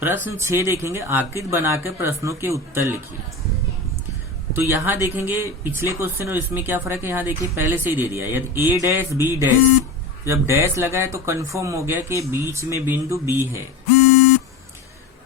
प्रश्न 6 देखेंगे, आकृति बनाकर प्रश्नों के उत्तर लिखिए। तो यहाँ देखेंगे पिछले क्वेश्चन और इसमें क्या फर्क है। यहाँ देखिए पहले से ही दे दिया, यदि ए डैश बी डैश, जब डैश लगा है तो कंफर्म हो गया कि बीच में बिंदु बी है।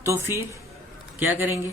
तो फिर क्या करेंगे,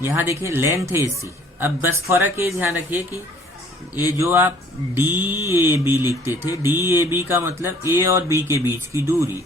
यहाँ देखिए लेंथ है सी। अब बस फर्क ये ध्यान रखिए कि ये जो आप डी ए बी लिखते थे, डी ए बी का मतलब ए और बी के बीच की दूरी,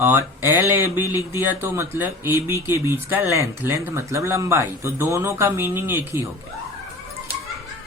और एल ए बी लिख दिया तो मतलब ए बी के बीच का लेंथ, लेंथ मतलब लंबाई। तो दोनों का मीनिंग एक ही हो गया।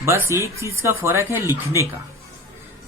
बस एक चीज का फर्क है लिखने का।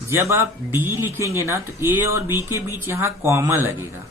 जब आप डी लिखेंगे ना तो ए और बी के बीच यहाँ कॉमा लगेगा,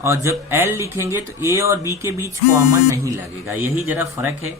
और जब एल लिखेंगे तो ए और बी के बीच कॉमा नहीं लगेगा। यही जरा फर्क है।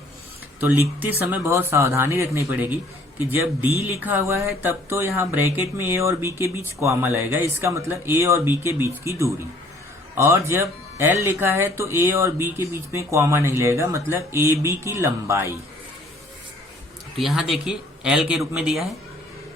तो लिखते समय बहुत सावधानी रखनी पड़ेगी कि जब डी लिखा हुआ है तब तो यहाँ ब्रैकेट में ए और बी के बीच कॉमा लगेगा, इसका मतलब ए और बी के बीच की दूरी। और जब एल लिखा है तो ए और बी के बीच में कॉमा नहीं लगेगा, मतलब ए बी की लंबाई। तो यहाँ देखिए एल के रूप में दिया है,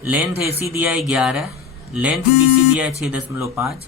लेंथ ए सी दिया है 11, लेंथ बी सी दिया है 6.5,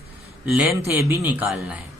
लेंथ ए बी निकालना है।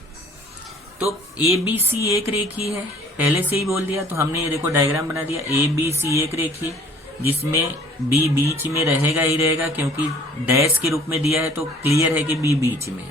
तो ए बी सी एक रेखी है, पहले से ही बोल दिया। तो हमने ये देखो डायग्राम बना दिया, ए बी सी एक रेखी जिसमें बी बीच में रहेगा ही रहेगा, क्योंकि डैश के रूप में दिया है तो क्लियर है कि बी बीच में।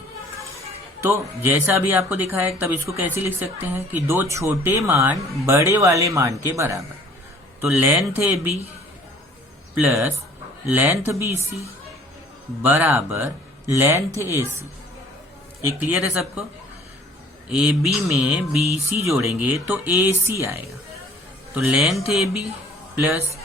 तो जैसा भी आपको दिखाया तब इसको कैसे लिख सकते हैं कि दो छोटे मान बड़े वाले मान के बराबर। तो length A B plus length B C बराबर लेंथ ए सी। ये क्लियर है सबको। ए बी में बी सी जोड़ेंगे तो ए सी आएगा। तो length A B plus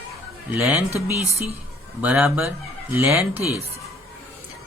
length B C बराबर लेंथ ए सी।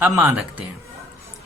अब मान रखते हैं,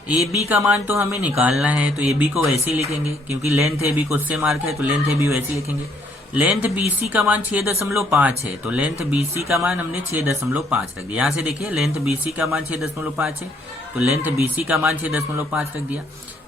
ए बी का मान तो हमें निकालना है, तो ए बी को वैसे ही लिखेंगे क्योंकि length A B question mark है, तो लेंथ ए बी वैसे ही लिखेंगे। लेंथ बी सी का मान 6.5 है, तो लेंथ बी सी का मान हमने 6.5 रख दिया। यहाँ से देखिए लेंथ बी सी का मान 6.5 है, तो लेंथ बी सी का मान 6.5 रख दिया।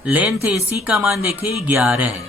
लेंथ ए सी का मान देखिए 11 है,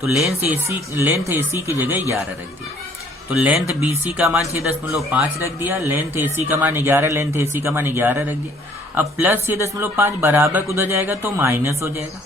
तो लेंथ ए सी की जगह 11 रख दिया। तो लेंथ बी सी का मान 6.5 रख दिया, लेंथ ए सी का मान 11, लेंथ ए सी का मान 11 रख दिया। अब प्लस 6.5 बराबर उधर जाएगा तो माइनस हो जाएगा,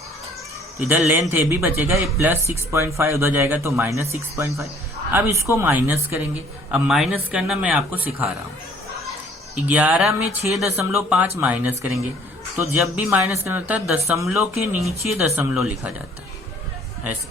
इधर लेंथ ए बी बचेगा, ये प्लस 6.5 उधर जाएगा तो माइनस 6.5। अब इसको माइनस करेंगे। अब माइनस करना मैं आपको सिखा रहा हूँ। 11 में 6.5 माइनस करेंगे, तो जब भी माइनस करना होता है दशमलव के नीचे दशमलव लिखा जाता है ऐसे।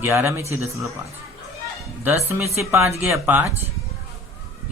11 में 6.5, 10 में से 5 गया 5,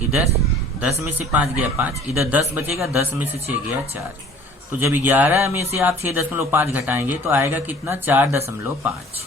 इधर 10 में से 5 गया 5, इधर 10 बचेगा, 10 में से 6 गया 4। तो जब 11 में से आप 6.5 घटाएंगे तो आएगा कितना, 4.5।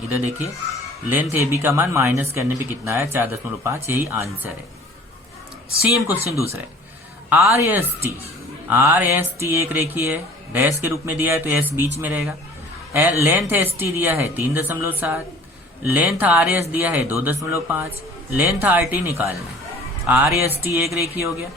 इधर देखिए लेंथ ए बी का मान माइनस करने पे कितना है, 4.5। यही आंसर है। सेम क्वेश्चन दूसरा है, आर एस टी एक रेखी है, डैश के रूप में दिया है तो एस बीच में रहेगा। लेंथ एस टी दिया है 3.7, लेंथ आर एस दिया है 2.5, लेंथ आर टी निकालना है। आर एस टी एक रेखी हो गया,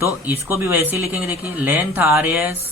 तो इसको भी वैसे ही लिखेंगे। देखिए length R S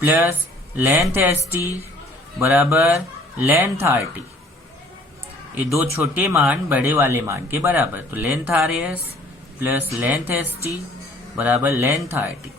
plus length S T बराबर लेंथ आर टी। ये दो छोटे मान बड़े वाले मान के बराबर। तो length R S plus length S T बराबर लेंथ आर टी।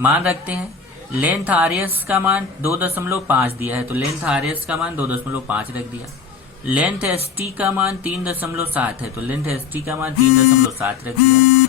मान रखते हैं, लेंथ आर एस का मान 2.5 दिया है, तो लेंथ आर एस का मान 2.5 रख दिया। लेंथ एस टी का मान 3.7 है, तो लेंथ एस टी का मान 3.7 रख दिया।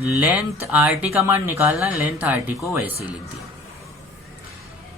लेंथ आर टी का मान निकालना, लेंथ आर टी को वैसे ही लिख दिया।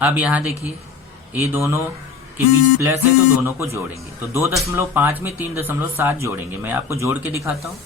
अब यहाँ देखिए ये दोनों के बीच प्लस है तो दोनों को जोड़ेंगे, तो 2.5 में 3.7 जोड़ेंगे। मैं आपको जोड़ के दिखाता हूँ।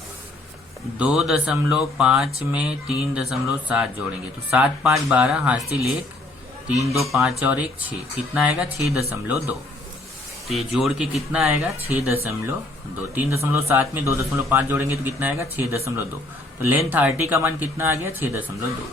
2.5 में 3.7 जोड़ेंगे तो 7 5 12, हासिल 1, 3 2 5 और 1 6, कितना आएगा 6.2। तो ये जोड़ के कितना आएगा 6.2। 3.7 में 2.5 जोड़ेंगे तो कितना आएगा 6.2। तो लेंथ आर टी का मान कितना आ गया 6.2।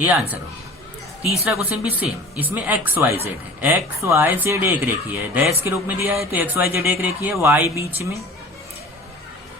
ये आंसर हो गया। तीसरा क्वेश्चन भी सेम, इसमें एक्स वाई जेड है। एक्स वाई जेड एक रेखी है, डैश के रूप में दिया है तो एक्स वाई जेड एक रेखी है, वाई बीच में।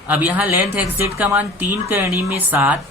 अब यहाँ लेंथ एक्स जेड का मान 3 करणी में 7,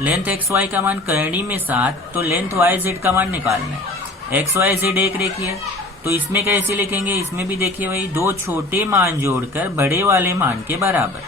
लेंथ एक्स वाई का मान करणी में 7, तो लेंथ वाई जेड का मान निकालना है। एक्स वाई जेड एक रेखी है, तो इसमें कैसे लिखेंगे, इसमें भी देखिए वही दो छोटे मान जोड़कर बड़े वाले मान के बराबर।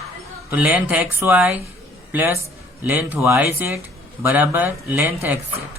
तो length X Y plus length Y Z बराबर length X Z.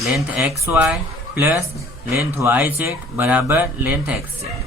Length X Y plus length Y Z बराबर लेंथ एक्स जेड।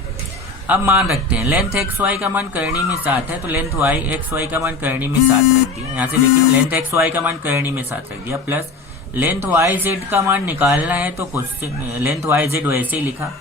अब मान रखते हैं लेंथ एक्स वाई का मान करनी में 7 है, तो लेंथ वाई एक्स वाई का मान करनी में 7 रख दिया। यहाँ से देखिए लेंथ एक्स वाई का मान करनी में 7 रख दिया, प्लस लेंथ वाई जेड का मान निकालना है तो क्वेश्चन लेंथ वाई जेड वैसे ही लिखा,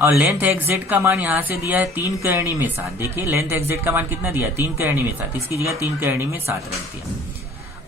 और लेंथ एक्स जेड का मान यहाँ से दिया है 3 करनी में 7। देखिए लेंथ एक्स जेड का मान कितना दिया, 3 करनी में 7, इसकी जगह 3 करनी में 7 रख दिया।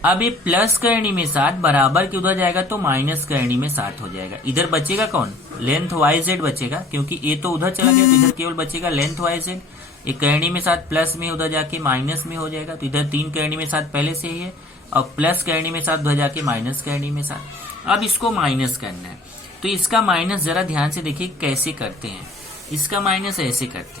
अब ये प्लस करनी में 7 बराबर के उधर जाएगा तो माइनस करनी में 7 हो जाएगा। इधर बचेगा कौन, लेंथ वाई जेड बचेगा, क्योंकि ए तो उधर चला गया, तो इधर केवल बचेगा लेंथ वाई जेड। एक करनी में 7 प्लस में उधर जाके माइनस में हो जाएगा, तो इधर 3 करनी में 7 पहले से ही है, और प्लस करनी में 7 उधर जाके माइनस करनी में 7। अब इसको माइनस करना है, तो इसका माइनस जरा ध्यान से देखिए कैसे करते हैं। इसका माइनस ऐसे करते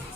हैं,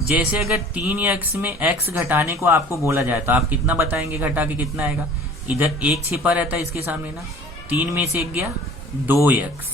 जैसे अगर 3x में x घटाने को आपको बोला जाए तो आप कितना बताएंगे घटा के कितना आएगा। इधर 1 छिपा रहता है इसके सामने ना, 3 में से 1 गया 2x,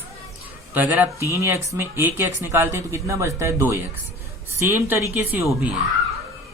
तो अगर आप 3x में 1x निकालते हैं तो कितना बचता है 2x। सेम तरीके से वो भी है,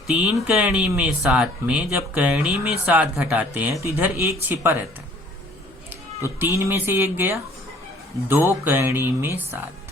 3 करनी में 7 में जब करनी में 7 घटाते हैं तो इधर 1 छिपा रहता है, तो 3 में से 1 गया 2 करनी में 7।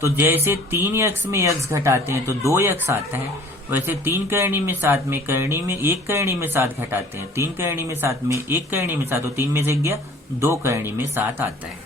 तो जैसे 3x में x घटाते हैं तो 2x आता है, वैसे 3 करनी में 7 में करनी में 1 करनी में 7 घटाते हैं, 3 करनी में 7 में 1 करनी में 7, तो 3 में से गया 2 करनी में 7 आता है।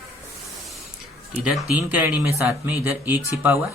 इधर 3 करनी में 7 में इधर 1 छिपा हुआ,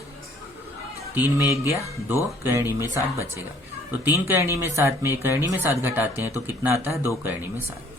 3 में 1 गया 2 करनी में 7 बचेगा, तो 3 करनी में 7 में 1 करनी में 7 घटाते हैं तो कितना आता है 2 करनी में 7।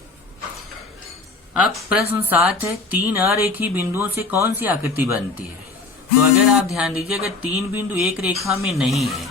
अब प्रश्न 7 है, 3 अरेखीय बिंदुओं से कौन सी आकृति बनती है। तो अगर आप ध्यान दीजिए, अगर 3 बिंदु एक रेखा में नहीं है,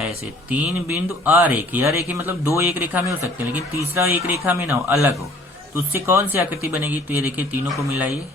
ऐसे 3 बिंदु अरेखीय, अरेखीय मतलब 2 एक रेखा में हो सकते हैं, लेकिन तीसरा एक रेखा में ना हो, अलग हो, तो उससे कौन सी आकृति बनेगी। तो ये देखिए तीनों को मिलाइए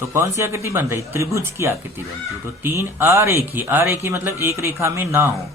तो कौन सी आकृति बन रही, त्रिभुज की आकृति बनती है। तो 3 अरेखीय, अरेखीय मतलब एक रेखा में ना हो,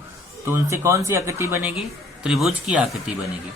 तो उनसे कौन सी आकृति बनेगी, त्रिभुज की आकृति बनेगी।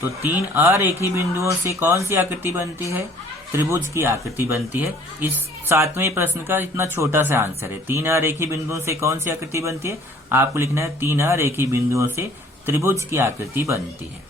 तो 3 अरेखीय बिंदुओं से कौन सी आकृति बनती है, त्रिभुज की आकृति बनती है। इस 7वें प्रश्न का इतना छोटा सा आंसर है, 3 अरेखीय बिंदुओं से कौन सी आकृति बनती है, आपको लिखना है 3 अरेखीय बिंदुओं से त्रिभुज की आकृति बनती है।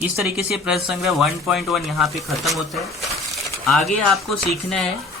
इस तरीके से प्रश्न संग्रह 1.1 यहाँ पे खत्म होता है। आगे आपको सीखना है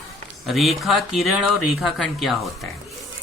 रेखा किरण और रेखाखंड क्या होता है।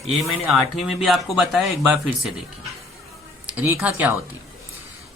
ये मैंने 8वीं में भी आपको बताया, एक बार फिर से देखिए। रेखा क्या होती है,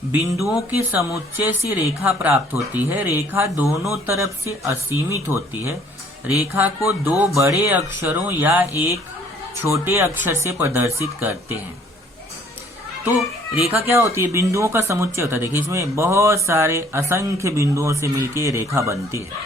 बिंदुओं के समुच्चय से रेखा प्राप्त होती है। रेखा दोनों तरफ से असीमित होती है। रेखा को 2 बड़े अक्षरों या एक छोटे अक्षर से प्रदर्शित करते हैं। तो रेखा क्या होती है, बिंदुओं का समुच्चय होता है। देखिए इसमें बहुत सारे असंख्य बिंदुओं से मिलकर रेखा बनती है।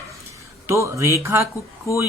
तो रेखा को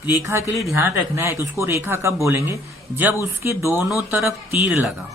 रेखा के लिए ध्यान रखना है कि उसको रेखा कब बोलेंगे, जब उसके दोनों तरफ तीर लगा हो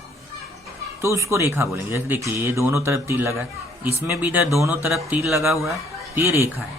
तो उसको रेखा बोलेंगे। जैसे देखिए ये दोनों तरफ तीर लगा है, इसमें भी इधर दोनों तरफ तीर लगा हुआ है, तो ये रेखा है।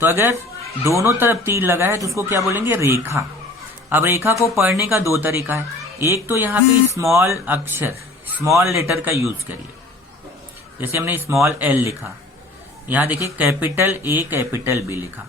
तो अगर दोनों तरफ तीर लगा है तो उसको क्या बोलेंगे, रेखा। अब रेखा को पढ़ने का 2 तरीका है। एक तो यहाँ पे स्मॉल अक्षर, स्मॉल लेटर का यूज करिए। जैसे हमने स्मॉल एल लिखा, यहाँ देखिए कैपिटल ए कैपिटल बी लिखा,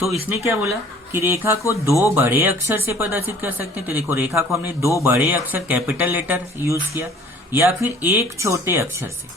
तो इसने क्या बोला कि रेखा को 2 बड़े अक्षर से प्रदर्शित कर सकते हैं। तो देखो रेखा को हमने 2 बड़े अक्षर कैपिटल लेटर यूज किया, या फिर एक छोटे अक्षर से,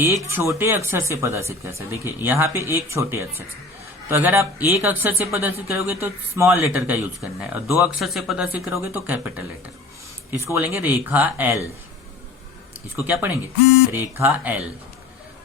एक छोटे अक्षर से प्रदर्शित कर सकते। देखिए यहाँ पे एक छोटे अक्षर से, तो अगर आप एक अक्षर से प्रदर्शित करोगे तो स्मॉल लेटर का यूज करना है, और 2 अक्षर से प्रदर्शित करोगे तो कैपिटल लेटर। इसको बोलेंगे रेखा एल। इसको क्या पढ़ेंगे, रेखा एल।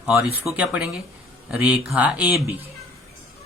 और इसको क्या पढ़ेंगे, रेखा ए बी,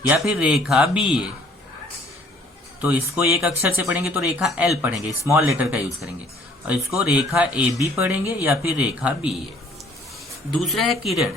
या फिर रेखा बी ए। तो इसको एक अक्षर से पढ़ेंगे तो रेखा एल पढ़ेंगे, स्मॉल लेटर का यूज करेंगे, और इसको रेखा ए बी पढ़ेंगे या फिर रेखा बी ए। दूसरा है किरण।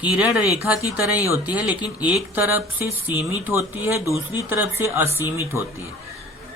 किरण रेखा की तरह ही होती है, लेकिन एक तरफ से सीमित होती है, दूसरी तरफ से असीमित होती है।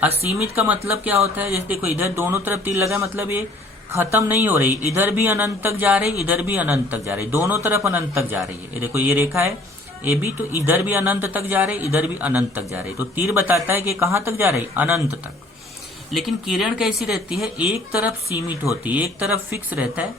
असीमित का मतलब क्या होता है, जैसे देखो इधर दोनों तरफ तीर लगा, मतलब ये खत्म नहीं हो रही, इधर भी अनंत तक जा रही, इधर भी अनंत तक जा रही, दोनों तरफ अनंत तक जा रही है। ये देखो ये रेखा है ए बी, तो इधर भी अनंत तक जा रही, इधर भी अनंत तक जा रही, तो तीर बताता है कि कहाँ तक जा रही, अनंत तक। लेकिन किरण कैसी रहती है, एक तरफ सीमित होती है, एक तरफ फिक्स रहता है,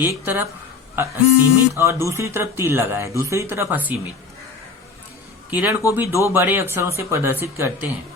एक तरफ सीमित और दूसरी तरफ तीर लगा है, दूसरी तरफ असीमित। किरण को भी 2 बड़े अक्षरों से प्रदर्शित करते हैं।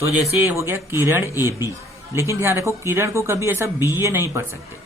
तो जैसे हो गया किरण ए बी, लेकिन ध्यान रखो किरण को कभी ऐसा बी ए नहीं पढ़ सकते।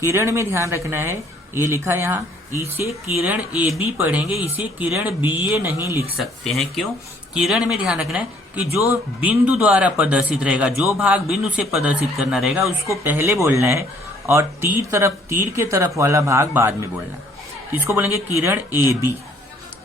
किरण में ध्यान रखना है ये लिखा है यहाँ, इसे किरण ए बी पढ़ेंगे, इसे किरण बी ए नहीं लिख सकते हैं। क्यों? किरण में ध्यान रखना है कि जो बिंदु द्वारा प्रदर्शित रहेगा, जो भाग बिंदु से प्रदर्शित करना रहेगा उसको पहले बोलना है, और तीर के तरफ वाला भाग बाद में बोलना है। इसको बोलेंगे किरण ए बी।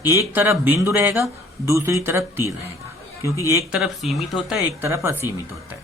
एक तरफ बिंदु रहेगा, दूसरी तरफ तीर रहेगा, क्योंकि एक तरफ सीमित होता है, एक तरफ असीमित होता है,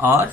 और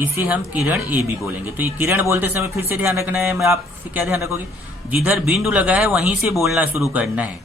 इसे हम किरण ए बी बोलेंगे। तो ये किरण बोलते समय फिर से ध्यान रखना है, मैं आप क्या ध्यान रखोगे, जिधर बिंदु लगा है वहीं से बोलना शुरू करना है,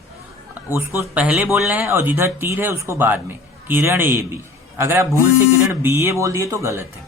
उसको पहले बोलना है, और जिधर तीर है उसको बाद में। किरण ए बी। अगर आप भूल से किरण बी ए बोल दिए तो गलत है।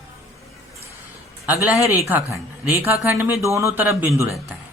अगला है रेखाखंड। रेखाखंड में दोनों तरफ बिंदु रहता है।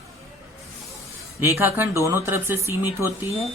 रेखाखंड दोनों तरफ से सीमित होती है।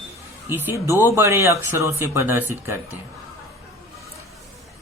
इसे दो बड़े अक्षरों से प्रदर्शित करते हैं।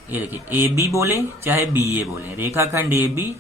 ये देखिए, ए बी बोले चाहे बी ए बोले, रेखाखंड ए बी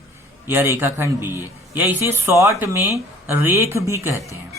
या रेखाखंड बी ए, या इसे शॉर्ट में रेख भी कहते हैं।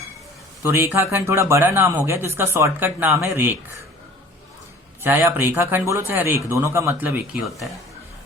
तो रेखाखंड थोड़ा बड़ा नाम हो गया, तो इसका शॉर्टकट नाम है रेख। चाहे आप रेखाखंड बोलो चाहे रेख, दोनों का मतलब एक ही होता है।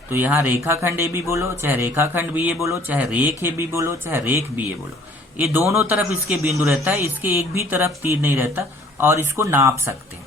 तो यहाँ रेखाखंड ए बी बोलो, चाहे रेखाखंड बी ए बोलो, चाहे रेख ए बी बोलो, चाहे रेख बी ए बोलो, ये दोनों तरफ इसके बिंदु रहता है, इसके एक भी तरफ तीर नहीं रहता, और इसको नाप सकते हैं।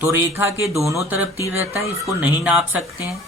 तो रेखा के दोनों तरफ तीर रहता है, इसको नहीं नाप सकते हैं।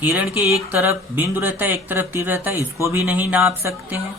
किरण के एक तरफ बिंदु रहता है, एक तरफ तीर रहता है, इसको भी नहीं नाप सकते हैं।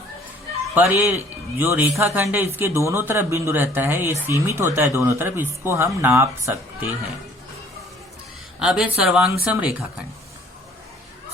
पर ये जो रेखाखंड है इसके दोनों तरफ बिंदु रहता है, ये सीमित होता है दोनों तरफ, इसको हम नाप सकते हैं। अब है सर्वांगसम रेखाखंड।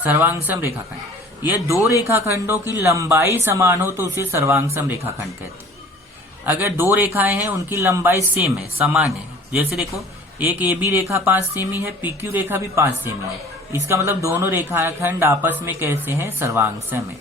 सर्वांगसम रेखाखंड, ये दो रेखाखंडों की लंबाई समान हो तो उसे सर्वांगसम रेखाखंड कहते हैं। अगर दो रेखाएं हैं, उनकी लंबाई सेम है, समान है, जैसे देखो एक ए बी रेखा 5 सेमी है, पी क्यू रेखा भी 5 सेमी है, इसका मतलब दोनों रेखाखंड आपस में कैसे हैं, सर्वांगसम है।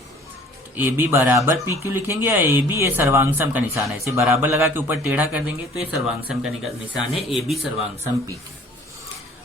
तो ए बी बराबर पी क्यू लिखेंगे, या ए बी ये सर्वांगसम का निशान है, इसे बराबर लगा के ऊपर टेढ़ा कर देंगे तो ये सर्वांगसम का निशान है, ए बी सर्वांगसम पी क्यू।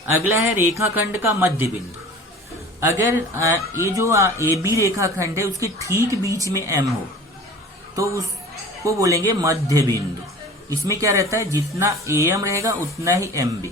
अगला है रेखाखंड का मध्य बिंदु। अगर ये जो ए बी रेखाखंड है उसके ठीक बीच में एम हो तो उसको बोलेंगे मध्य बिंदु। इसमें क्या रहता है, जितना ए एम रहेगा उतना ही एम बी।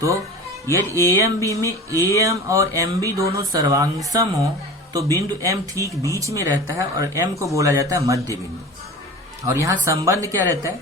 तो यदि ए एम बी में ए एम और एम बी दोनों सर्वांगसम हो तो बिंदु एम ठीक बीच में रहता है, और एम को बोला जाता है मध्य बिंदु। और यहाँ संबंध क्या रहता है,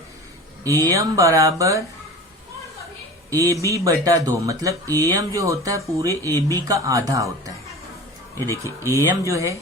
ए एम बराबर ए बी बटा 2, मतलब ए एम जो होता है पूरे ए बी का आधा होता है। ये देखिए, ए एम जो है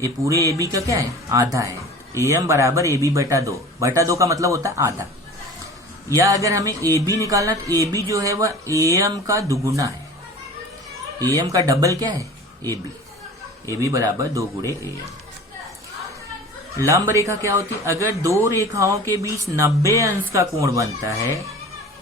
ये पूरे ए बी का क्या है, आधा है। ए एम बराबर ए बी बटा 2, बटा 2 का मतलब होता है आधा। या अगर हमें ए बी निकालना, तो ए बी जो है वह ए एम का दुगुना है। ए एम का डबल क्या है, ए बी। ए बी बराबर 2 गुणे ए एम। लंब रेखा क्या होती है, अगर दो रेखाओं के बीच 90 अंश का कोण बनता है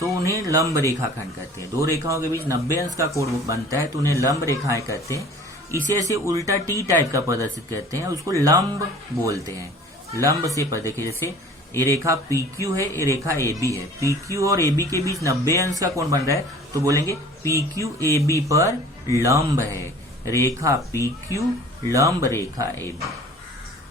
तो उन्हें लंब रेखाखंड कहते हैं। दो रेखाओं के बीच 90 अंश का कोण बनता है तो उन्हें लंब रेखाएं कहते हैं। इसे ऐसे उल्टा टी टाइप का प्रदर्शित करते हैं, उसको लंब बोलते हैं। लंब से पर देखिए, जैसे ये रेखा पी क्यू है, ये रेखा ए बी है, पी क्यू और ए बी के बीच 90 अंश का कोण बन रहा है तो बोलेंगे पी क्यू ए बी पर लंब है, रेखा पी क्यू लंब रेखा ए बी।